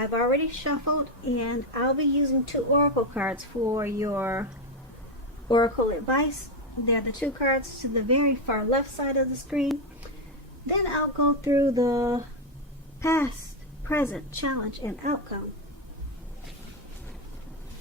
I've already shuffled, and I'll be using 2 oracle cards for your oracle advice. They're the 2 cards to the very far left side of the screen. Then I'll go through the past, present, challenge, and outcome.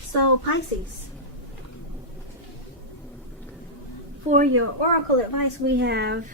So Pisces, for your oracle advice, we have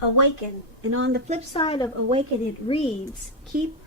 awaken. And on the flip side of awaken, it reads, keep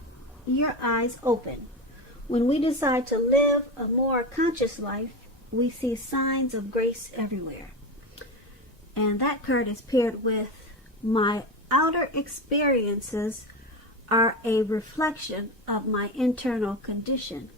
your eyes open. When we decide to live a more conscious life, we see signs of grace everywhere. And that card is paired with my outer experiences are a reflection of my internal condition.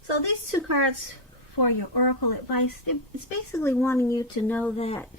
So these 2 cards for your oracle advice, it's basically wanting you to know that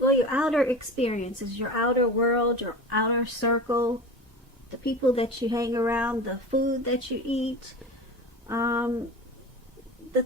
your outer experiences, your outer world, your outer circle, the people that you hang around, the food that you eat, the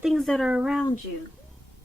things that are around you,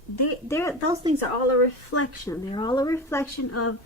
those things are all a reflection. They're all a reflection of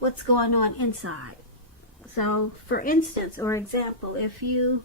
what's going on inside. So, for instance, or example, if you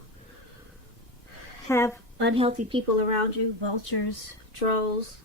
have unhealthy people around you, vultures, trolls,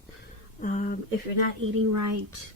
if you're not eating right,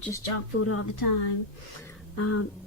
just junk food all the time,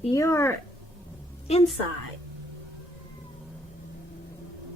your inside,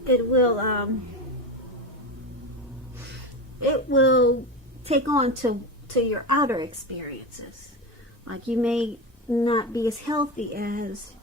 it will take on to your outer experiences. Like, you may not be as healthy as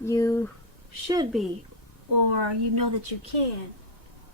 you should be, or you know that you can,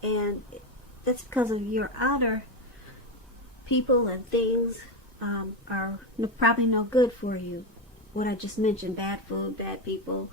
and that's because of your outer people and things are probably no good for you. What I just mentioned, bad food, bad people,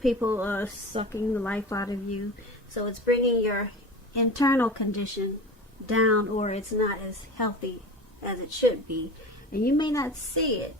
people sucking the life out of you. So it's bringing your internal condition down, or it's not as healthy as it should be. And you may not see it,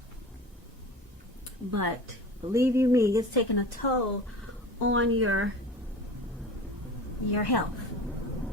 but believe you me, it's taking a toll on your health.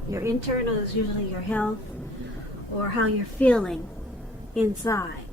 Your internal is usually your health or how you're feeling inside.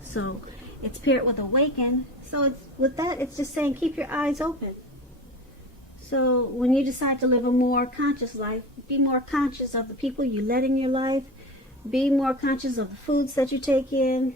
So it's paired with awaken. So it's, with that, it's just saying keep your eyes open. So when you decide to live a more conscious life, be more conscious of the people you let in your life. Be more conscious of the foods that you take in.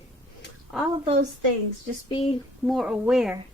All of those things. Just be more aware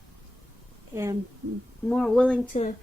and more willing to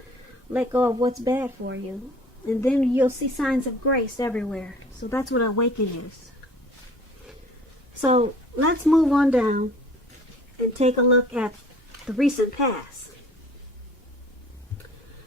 let go of what's bad for you. And then you'll see signs of grace everywhere. So that's what awaken is. So let's move on down and take a look at the recent past.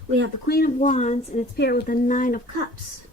We have the Queen of Wands, and it's paired with the 9 of Cups.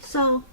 So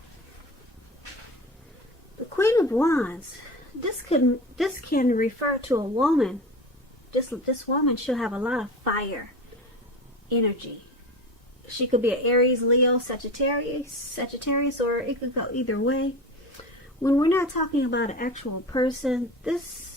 the Queen of Wands, this can refer to a woman. This woman should have a lot of fire energy. She could be an Aries, Leo, Sagittarius, or it could go either way. When we're not talking about an actual person, this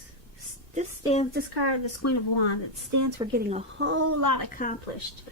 card, this Queen of Wands, it stands for getting a whole lot accomplished.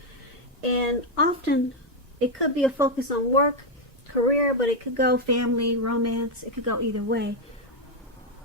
And often it could be a focus on work, career, but it could go family, romance. It could go either way.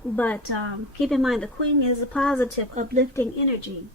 But keep in mind, the Queen is a positive, uplifting energy.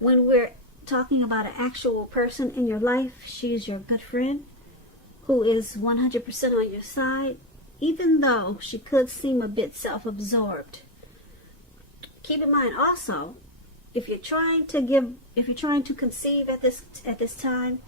When we're talking about an actual person in your life, she's your good friend who is 100% on your side, even though she could seem a bit self-absorbed. Keep in mind also, if you're trying to conceive at this time,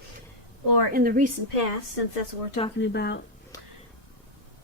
or in the recent past, since that's what we're talking about,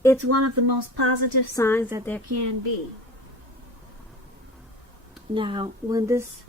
it's one of the most positive signs that there can be. Now, when this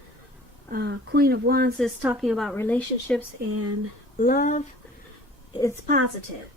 Queen of Wands is talking about relationships and love, it's positive.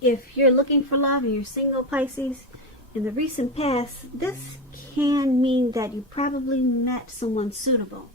If you're looking for love and you're single, Pisces, in the recent past, this can mean that you probably met someone suitable.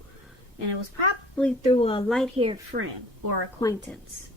And it was probably through a light-haired friend or acquaintance.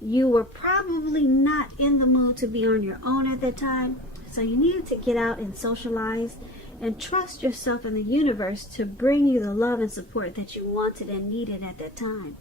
You were probably not in the mood to be on your own at that time. So you needed to get out and socialize and trust yourself and the universe to bring you the love and support that you wanted and needed at that time.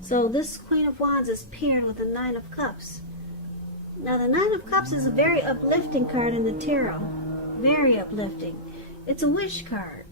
So this Queen of Wands is paired with the 9 of Cups. Now the 9 of Cups is a very uplifting card in the tarot. very uplifting. It's a wish card.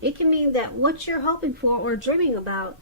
It can mean that what you're hoping for or dreaming about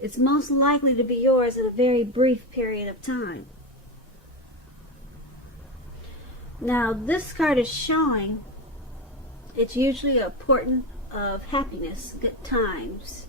is most likely to be yours in a very brief period of time. Now, this card is showing it's usually a portent of happiness, good times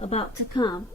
about to come.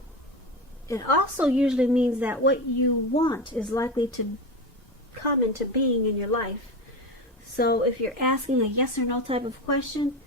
It also usually means that what you want is likely to come into being in your life. So if you're asking a yes or no type of question,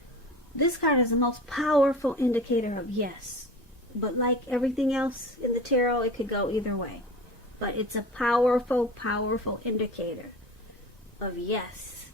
this card is the most powerful indicator of yes. But like everything else in the tarot, it could go either way. But it's a powerful, powerful indicator of yes.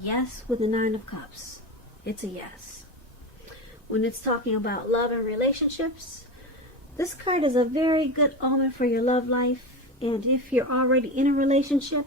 Yes with the Nine of Cups. It's a yes. When it's talking about love and relationships, this card is a very good omen for your love life. And if you're already in a relationship,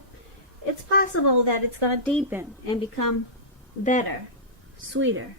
it's possible that it's going to deepen and become better, sweeter.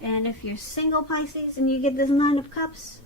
And if you're single, Pisces, and you get this Nine of Cups,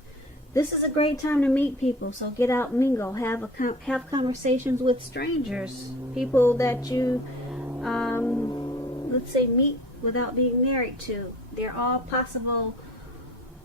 this is a great time to meet people. So get out, mingle, have conversations with strangers, people that you, let's say, meet without being married to. They're all possible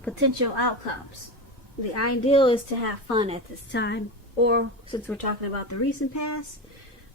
potential outcomes. The ideal is to have fun at this time. Or, since we're talking about the recent past,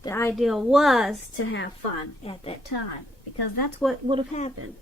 the ideal was to have fun at that time, because that's what would have happened.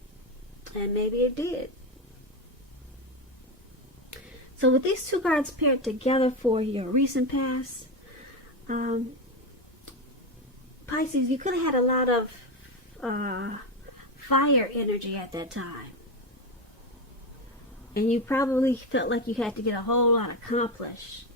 And maybe it did. So with these two cards paired together for your recent past, Pisces, you could have had a lot of fire energy at that time. And you probably felt like you had to get a whole lot accomplished.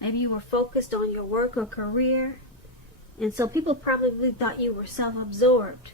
Maybe you were focused on your work or career. And so people probably thought you were self-absorbed.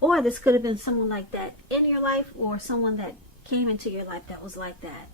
Or this could have been someone like that in your life, or someone that came into your life that was like that.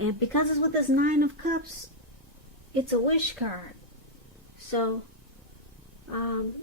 And because it's with this Nine of Cups, it's a wish card. So, who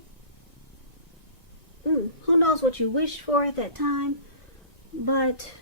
knows what you wished for at that time? But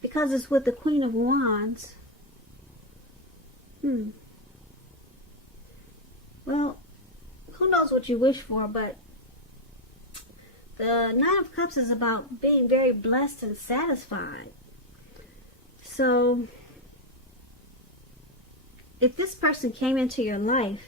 because it's with the Queen of Wands, well, who knows what you wish for, but the Nine of Cups is about being very blessed and satisfied. So, if this person came into your life,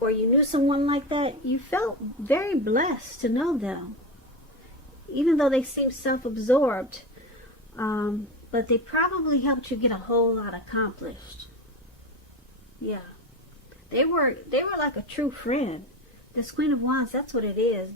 or you knew someone like that, you felt very blessed to know them. Even though they seem self-absorbed, but they probably helped you get a whole lot accomplished. Yeah. They were like a true friend. This Queen of Wands, that's what it is.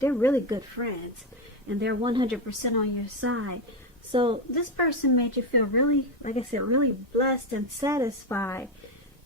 They're really good friends, and they're 100% on your side. So this person made you feel really, like I said, really blessed and satisfied.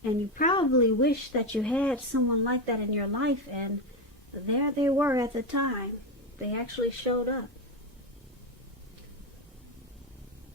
And you probably wish that you had someone like that in your life, and there they were at the time. They actually showed up.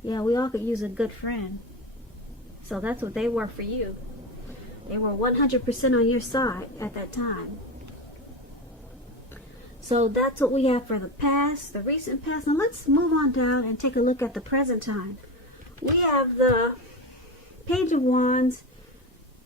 Yeah, we all could use a good friend. So that's what they were for you. They were 100% on your side at that time. So that's what we have for the past, the recent past. Now let's move on down and take a look at the present time. We have the Page of Wands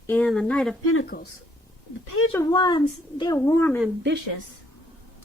and the Knight of Pentacles. The Page of Wands, they're warm, ambitious,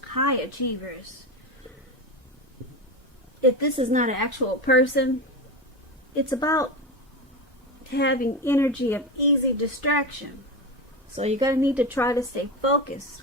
high achievers. If this is not an actual person, it's about having energy of easy distraction. So you're going to need to try to stay focused.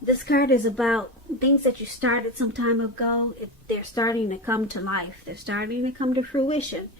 This card is about things that you started some time ago. They're starting to come to life. They're starting to come to fruition.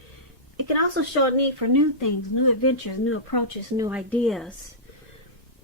It can also show a need for new things, new adventures, new approaches, new ideas.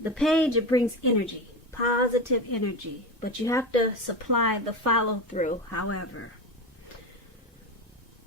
The page, it brings energy, positive energy, but you have to supply the follow-through, however.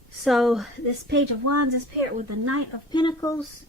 So this Page of Wands is paired with the Knight of Pentacles.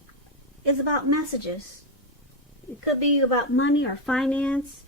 It's about messages. It could be about money or finance.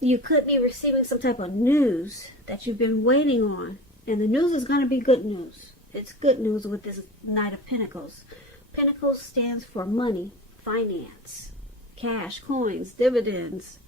You could be receiving some type of news that you've been waiting on. And the news is going to be good news. It's good news with this Knight of Pentacles. Pentacles stands for money, finance, cash, coins, dividends.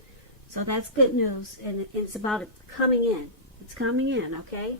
So that's good news. And it's about it coming in. It's coming in, okay?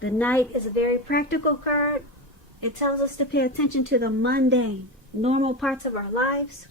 The Knight is a very practical card. It tells us to pay attention to the mundane. normal parts of our lives.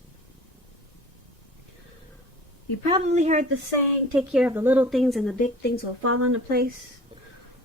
You probably heard the saying, take care of the little things and the big things will fall into place.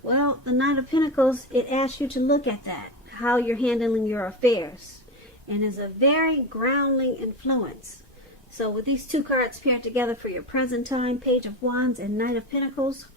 Well, the Knight of Pentacles, it asks you to look at that, how you're handling your affairs, and is a very grounding influence. So with these two cards paired together for your present time, Page of Wands and Knight of Pentacles,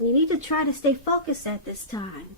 you need to try to stay focused at this time,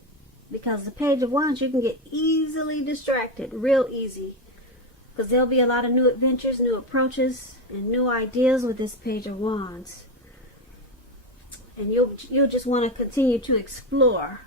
because the Page of Wands, you can get easily distracted, real easy, because there'll be a lot of new adventures, new approaches, and new ideas with this Page of Wands. And you'll just want to continue to explore.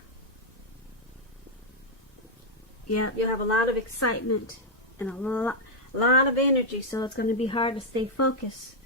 Yeah, you'll have a lot of excitement and a lot of energy, so it's going to be hard to stay focused.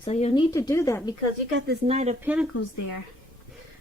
So you'll need to do that because you got this Knight of Pentacles there.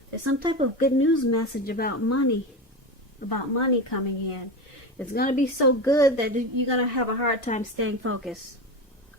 There's some type of good news message about money coming in. It's going to be so good that you're going to have a hard time staying focused.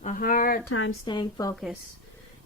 A hard time staying focused.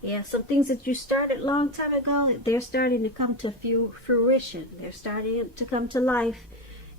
Yeah, some things that you started a long time ago, they're starting to come to fruition. They're starting to come to life.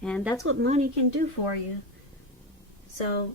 And that's what money can do for you. So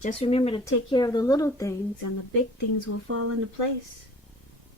just remember to take care of the little things and the big things will fall into place.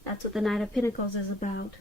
That's what the Knight of Pentacles is about.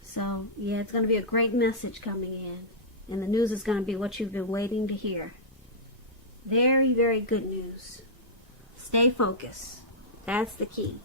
So, yeah, it's going to be a great message coming in. And the news is going to be what you've been waiting to hear. Very, very good news. Stay focused. That's the key.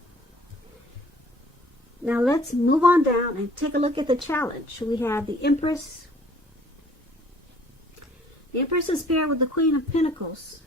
Now let's move on down and take a look at the challenge. We have the Empress. The Empress is paired with the Queen of Pentacles.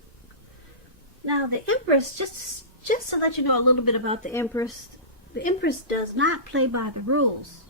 Now the Empress, just to let you know a little bit about the Empress does not play by the rules.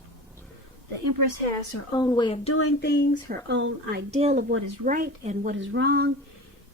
The Empress has her own way of doing things, her own ideal of what is right and what is wrong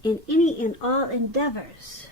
in any and all endeavors.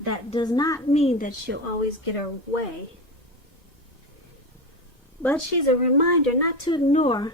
That does not mean that she'll always get her way. But she's a reminder not to ignore.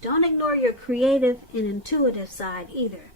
Don't ignore your creative and intuitive side either.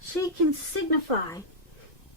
She can signify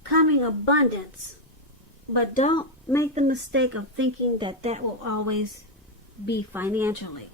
coming abundance, but don't make the mistake of thinking that that will always be financially.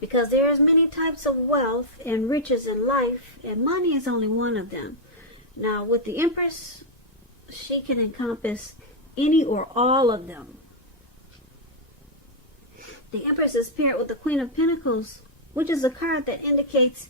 Because there's many types of wealth and riches in life, and money is only one of them. Now, with the Empress, she can encompass any or all of them. The Empress is paired with the Queen of Pentacles, which is a card that indicates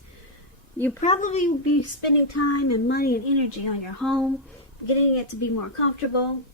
you probably will be spending time and money and energy on your home, getting it to be more comfortable.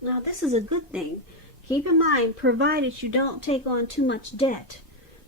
Now, this is a good thing. Keep in mind, provided you don't take on too much debt,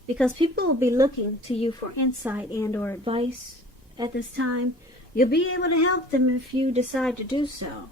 because people will be looking to you for insight and or advice at this time. You'll be able to help them if you decide to do so.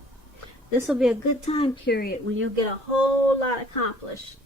This will be a good time period when you'll get a whole lot accomplished.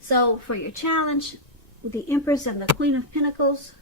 So for your challenge with the Empress and the Queen of Pentacles,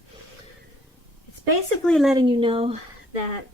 it's basically letting you know that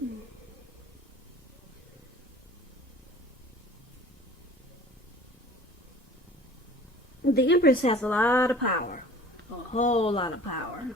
the Empress has a lot of power, a whole lot of power.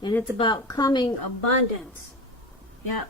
And it's about coming abundance. Yep.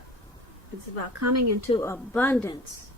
It's about coming into abundance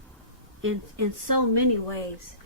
in so many ways.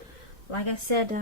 Like I said,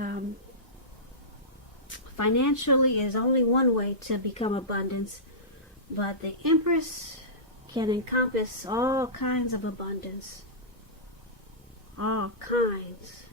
financially is only one way to become abundance. But the Empress can encompass all kinds of abundance. All kinds.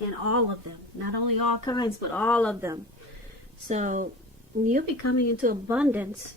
And all of them. Not only all kinds, but all of them. So you'll be coming into abundance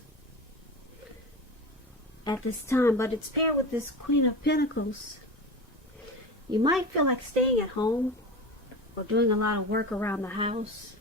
at this time, but it's paired with this Queen of Pentacles. You might feel like staying at home or doing a lot of work around the house,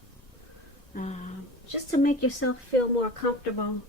just to make yourself feel more comfortable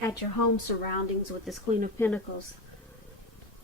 at your home surroundings with this Queen of Pentacles.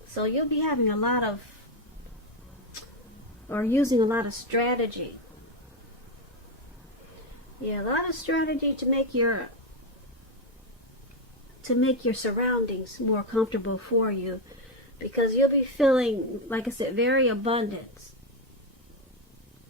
So you'll be having a lot of, or using a lot of strategy. Yeah, a lot of strategy to make your surroundings more comfortable for you, because you'll be feeling, like I said, very abundant.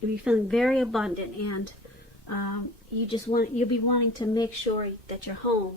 You'll be feeling very abundant, and you'll be wanting to make sure that your home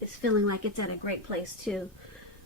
is feeling like it's at a great place too,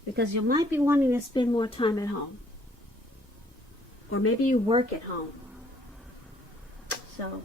because you might be wanting to spend more time at home, or maybe you work at home. So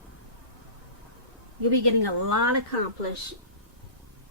you'll be getting a lot accomplished.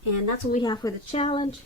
And that's what we have for the challenge.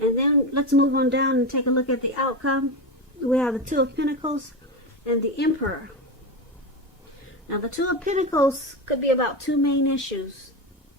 And then let's move on down and take a look at the outcome. We have the Two of Pentacles and the Emperor. Now the Two of Pentacles could be about two main issues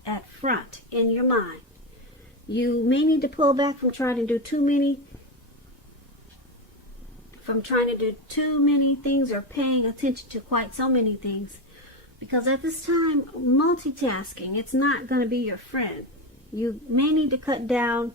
at front in your mind. You may need to pull back from trying to do too many things or paying attention to quite so many things. Because at this time, multitasking, it's not going to be your friend. You may need to cut down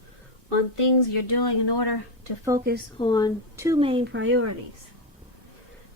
on things you're doing in order to focus on two main priorities.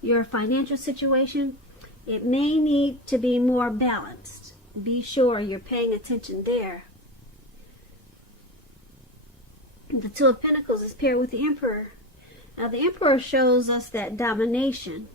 Your financial situation, it may need to be more balanced. Be sure you're paying attention there. The Two of Pentacles is paired with the Emperor. Now the Emperor shows us that domination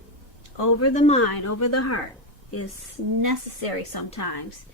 over the mind, over the heart, is necessary sometimes,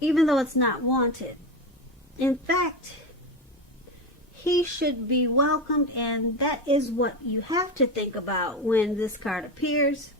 even though it's not wanted. In fact, he should be welcomed, and that is what you have to think about when this card appears.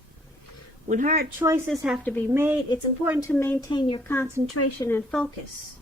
When hard choices have to be made, it's important to maintain your concentration and focus,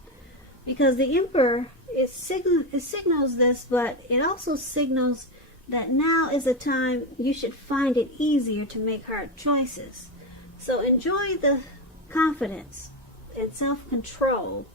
because the Emperor it signals this, but it also signals that now is a time you should find it easier to make hard choices. So enjoy the confidence and self-control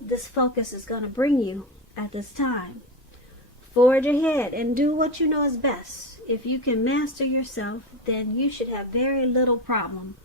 this focus is going to bring you at this time. Forge ahead and do what you know is best. If you can master yourself, then you should have very little problem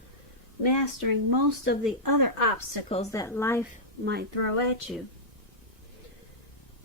mastering most of the other obstacles that life might throw at you.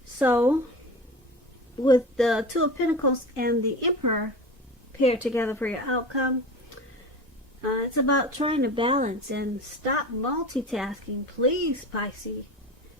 So, with the Two of Pentacles and the Emperor paired together for your outcome, it's about trying to balance and stop multitasking. Please, Pisces.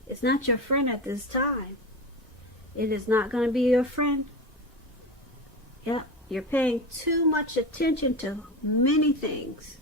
It's not your friend at this time. It is not going to be your friend. Yeah, you're paying too much attention to many things.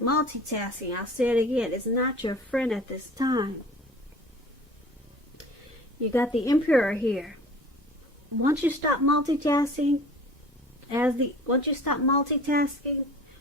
Multitasking, I'll say it again, is not your friend at this time. You got the Emperor here. Once you stop multitasking,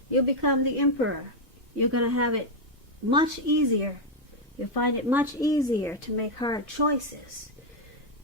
you'll become the Emperor. You're going to have it much easier. You'll find it much easier to make hard choices.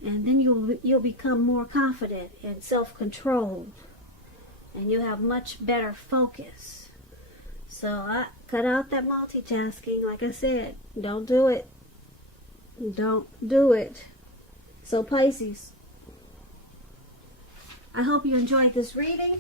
And then you'll become more confident and self-controlled. And you'll have much better focus. So cut out that multitasking. Like I said, don't do it. Don't do it. So Pisces, I hope you enjoyed this reading.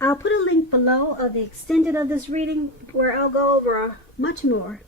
I'll put a link below of the extended of this reading where I'll go over much more.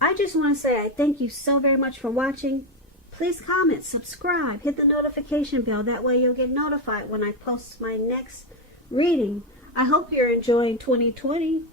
I just want to say I thank you so very much for watching. Please comment, subscribe, hit the notification bell. That way you'll get notified when I post my next reading. I hope you're enjoying 2020.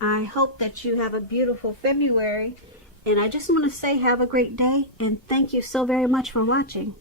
I hope that you have a beautiful February. And I just want to say have a great day and thank you so very much for watching.